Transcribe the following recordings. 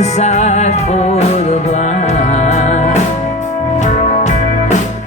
a sight for the blind.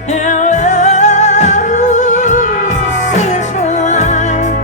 And love's a central line.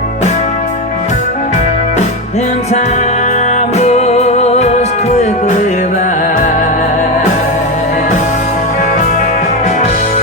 And time goes quickly by.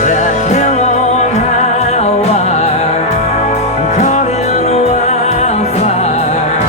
Like hell on high wire, I'm caught in a wildfire.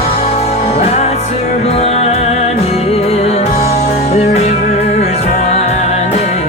Lights are blinded, the river's winding.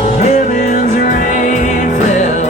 The heavens rain fell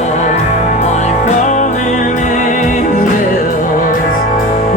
on a falling angels.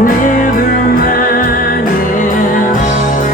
Never minding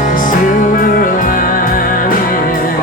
the silver lining.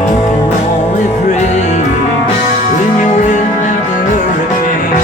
You can only pray when you're without the hurricane.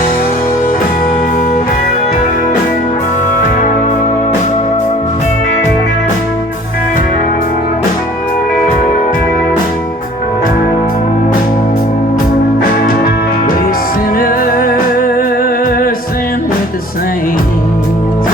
The saints,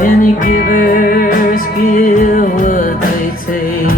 and the givers give what they take.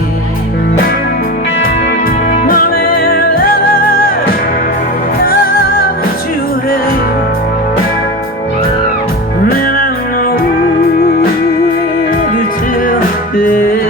Money, love, love what you hate. Man, I know you till day.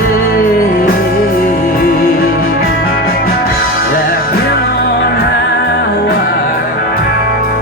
Like hell on high wire,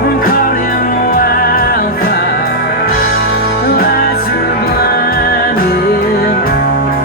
I'm caught in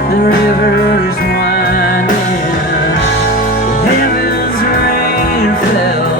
the river's winding. The heavens rain fell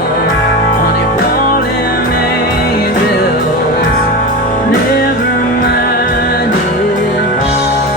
on the fallen angels. Never minded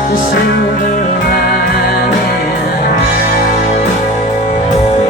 the silver lining.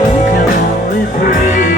You can only pray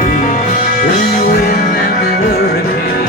when you're without the hurricane.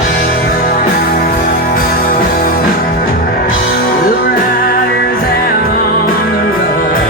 The rider's out on the road.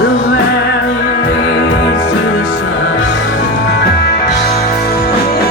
The valley leads to the sun.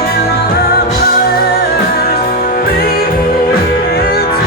And all the colors bleed into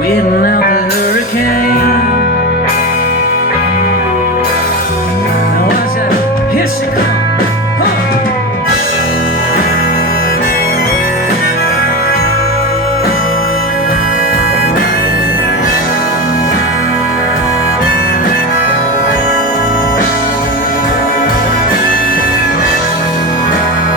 waiting out the hurricane. Now watch out, here she comes.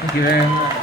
Thank you very much.